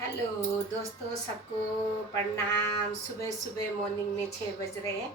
Hello दोस्तों, सबको प्रणाम। सुबह सुबह मॉर्निंग में 6 बज रहे हैं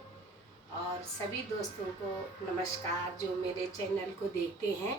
और सभी दोस्तों को नमस्कार जो मेरे चैनल को देखते हैं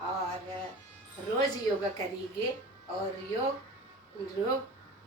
और रोज़ योगा करिए। और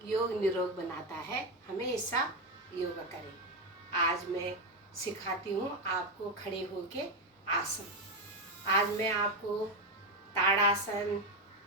योग निरोग बनाता है, हमेशा योगा करें। आज मैं सिखाती हूँ आपको खड़े होके आसन। आज मैं आपको ताड़ासन,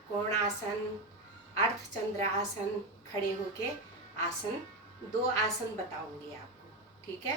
कोणासन, अर्धचंद्र आसन, खड़े होके आसन, 2 आसन बताऊंगी आपको। ठीक है,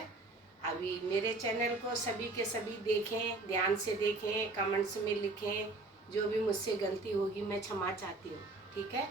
अभी मेरे चैनल को सभी के सभी देखें, ध्यान से देखें, कमेंट्स में लिखें। जो भी मुझसे गलती होगी मैं क्षमा चाहती हूँ। ठीक है,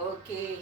ओके।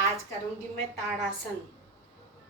आज करूँगी मैं ताड़ासन।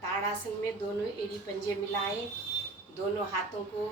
ताड़ासन में दोनों एड़ी पंजे मिलाए, दोनों हाथों को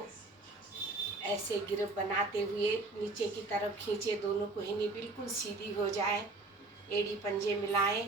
ऐसे गिरफ्त बनाते हुए नीचे की तरफ खींचे, दोनों कोहनी बिल्कुल सीधी हो जाए। एड़ी पंजे मिलाए,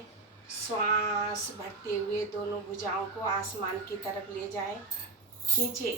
श्वास भरते हुए दोनों भुजाओं को आसमान की तरफ ले जाए। खींचे,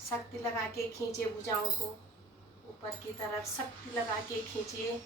शक्ति लगा के खींचे, भुजाओं को ऊपर की तरफ शक्ति लगा के खींचे।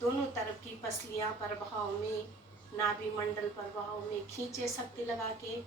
दोनों तरफ की पसलियां प्रभाव में, नाभि मंडल प्रभाव में खींचे शक्ति लगा के,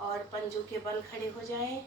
और पंजों के बल खड़े हो जाए।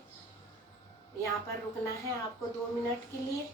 यहाँ पर रुकना है आपको 2 मिनट के लिए।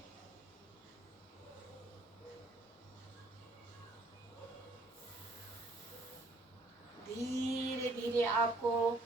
धीरे धीरे आपको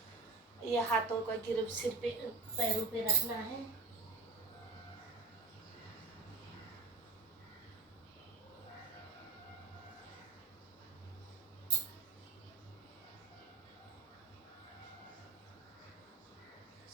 ये हाथों का गिरफ्त सिर पे, पैरों पे रखना है।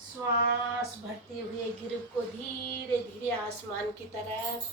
श्वास भरते हुए गिरफ्त को धीरे धीरे आसमान की तरफ,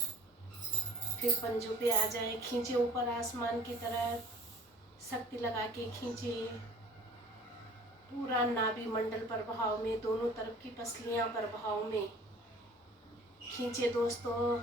फिर पंजों पे आ जाए। खींचे ऊपर आसमान की तरफ, शक्ति लगा के खींचे। पूरा नाभि मंडल प्रभाव में, दोनों तरफ की पसलियां प्रभाव में खींचे दोस्तों।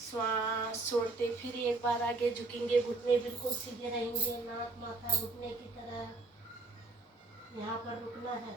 श्वास छोड़ते फिर एक बार आगे झुकेंगे, घुटने बिल्कुल सीधे रहेंगे, नाक माथा घुटने की तरफ। यहाँ पर रुकना है।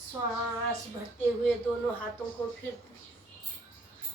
श्वास भरते हुए दोनों हाथों को फिर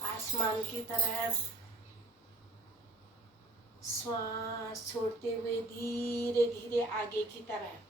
आसमान की तरफ, श्वास छोड़ते हुए धीरे धीरे आगे की तरफ।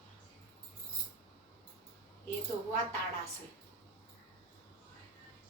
ये तो हुआ ताड़ासन।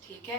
ठीक है,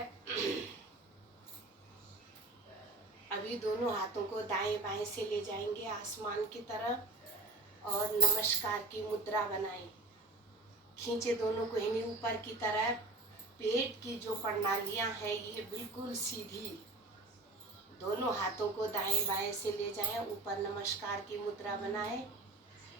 अभी दोनों हाथों को दाएं बाएं से ले जाएंगे आसमान की तरफ और नमस्कार की मुद्रा बनाएं। खींचे दोनों कोहनी ऊपर की तरफ। पेट की जो प्रणालियां हैं ये बिल्कुल सीधी। दोनों हाथों को दाएं बाएं से ले जाएं, ऊपर नमस्कार की मुद्रा बनाएं।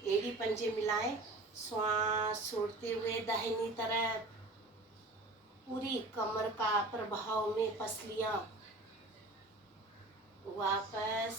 एड़ी पंजे मिलाएं, श्वास छोड़ते हुए दाहिनी तरफ। पूरी कमर का प्रभाव में पसलियां, वापस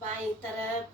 बाईं तरफ,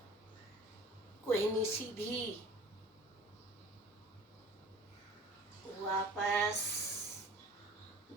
कोहनी सीधी, वापस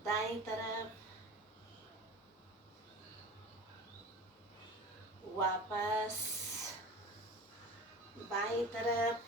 दाईं तरफ, वापस बाईं तरफ,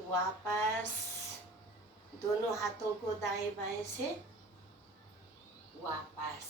वापस। दोनों हाथों को दाएं बाएं से वापस।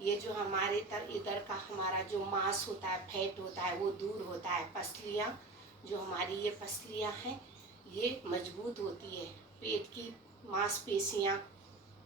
ये जो हमारे इधर का हमारा जो मांस होता है, फैट होता है, वो दूर होता है। पसलियाँ जो हमारी ये पसलियाँ हैं ये मजबूत होती है। पेट की मांसपेशियाँ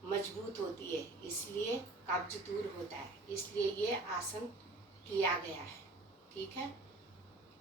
मजबूत होती है, इसलिए कब्ज दूर होता है, इसलिए ये आसन किया गया है। ठीक है,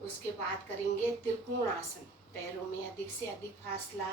उसके बाद करेंगे त्रिकोण आसन। पैरों में अधिक से अधिक फासला,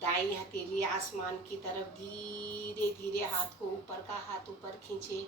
दाई हथेली आसमान की तरफ, धीरे धीरे हाथ को ऊपर का हाथ ऊपर खींचे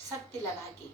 शक्ति लगा के,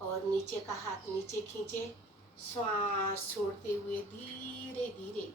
और नीचे का हाथ नीचे खींचे। श्वास छोड़ते हुए धीरे धीरे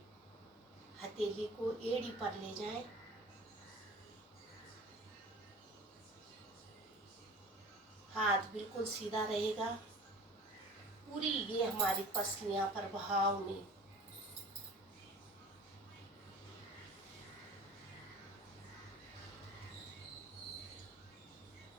हथेली को एड़ी पर ले जाएं। हाथ बिल्कुल सीधा रहेगा। पूरी ये हमारी पसलियां प्रभाव में,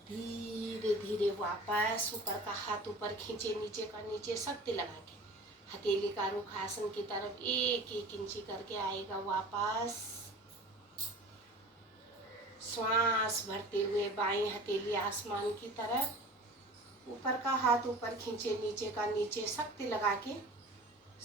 धीरे धीरे वापस ऊपर का हाथ ऊपर खींचे, नीचे का नीचे, शक्ति लगा के हथेली का रुख आसन की तरफ एक एक इंची करके आएगा वापस। श्वास भरते हुए बाएं हथेली आसमान की तरफ, ऊपर का हाथ ऊपर खींचे, नीचे का नीचे, शक्ति लगा के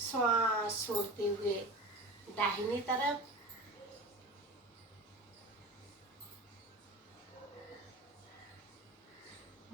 श्वास छोड़ते हुए दाहिनी तरफ।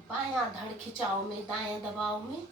बायां धड़ खिंचाव में, दाएं दबाव में,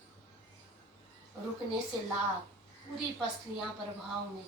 रुकने से लाभ, पूरी पसलियां प्रभाव में।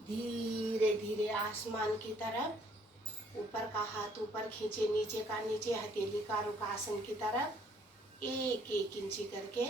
धीरे धीरे आसमान की तरफ, ऊपर का हाथ ऊपर खींचे, नीचे का नीचे, हथेली का रुख आसन की तरफ एक एक इंची करके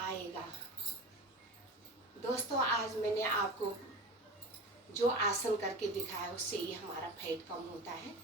आएगा। दोस्तों, आज मैंने आपको जो आसन करके दिखाया उससे ये हमारा फैट कम होता है,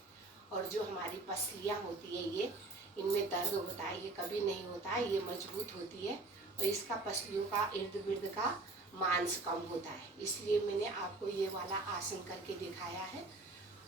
और जो हमारी पसलियाँ होती है ये, इनमें दर्द होता है, ये कभी नहीं होता है, ये मजबूत होती है, और इसका पसलियों का इर्द गिर्द का मांस कम होता है। इसलिए मैंने आपको ये वाला आसन करके दिखाया है।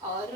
और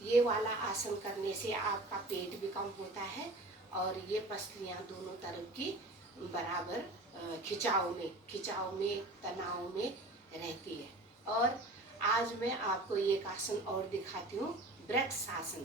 ये वाला आसन करने से आपका पेट भी कम होता है, और ये पसलियाँ दोनों तरफ की बराबर खिंचाव में, तनाव में रहती है। और आज मैं आपको एक आसन और दिखाती हूँ, वृक्ष आसन।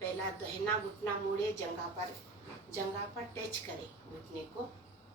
पहला दाहिना घुटना मोड़े, जंघा पर टच करें घुटने को,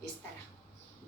इस तरह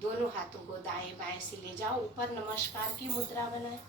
दोनों हाथों को दाएं बाएं से ले जाओ, ऊपर नमस्कार की मुद्रा बनाए,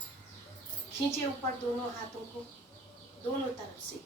खींचे ऊपर दोनों हाथों को दोनों तरफ से,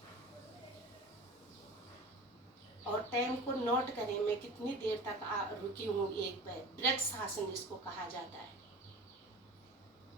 और टाइम को नोट करें, मैं कितनी देर तक रुकी हूँ। एक पैर, वृक्ष आसन इसको कहा जाता है।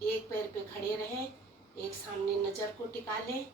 एक पैर पे खड़े रहें, एक सामने नजर को टिका लें,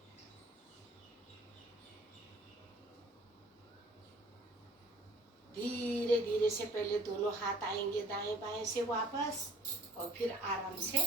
धीरे धीरे से पहले दोनों हाथ आएंगे दाएं बाएं से वापस, और फिर आराम से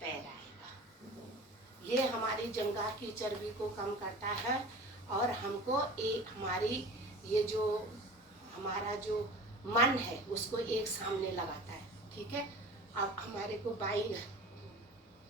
पैर आएगा। ये हमारी जंघा की चर्बी को कम करता है, और हमको हमारी ये जो हमारा जो मन है उसको एक सामने लगाता है। ठीक है, अब हमारे को बाईं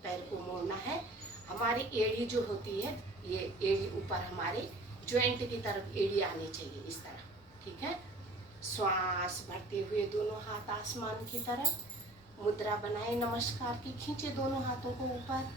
पैर को मोड़ना है। हमारी एड़ी जो होती है, ये एड़ी ऊपर हमारे जॉइंट की तरफ एड़ी आनी चाहिए, इस तरह। ठीक है, श्वास भरते हुए दोनों हाथ आसमान की तरफ, मुद्रा बनाए नमस्कार की, खींचे दोनों हाथों को ऊपर,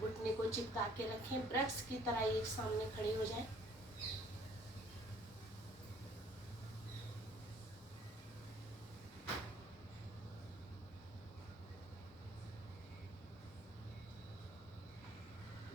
घुटने को चिपका के रखें, वृक्ष की तरह एक सामने खड़े हो जाएं।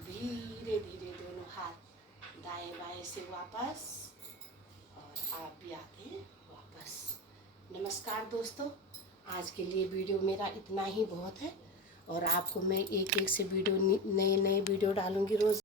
धीरे धीरे दोनों हाथ दाएं बाएं से वापस, और आप भी आते हैं वापस। नमस्कार दोस्तों, आज के लिए वीडियो मेरा इतना ही बहुत है, और आपको मैं एक एक से वीडियो नए वीडियो डालूंगी रोज़।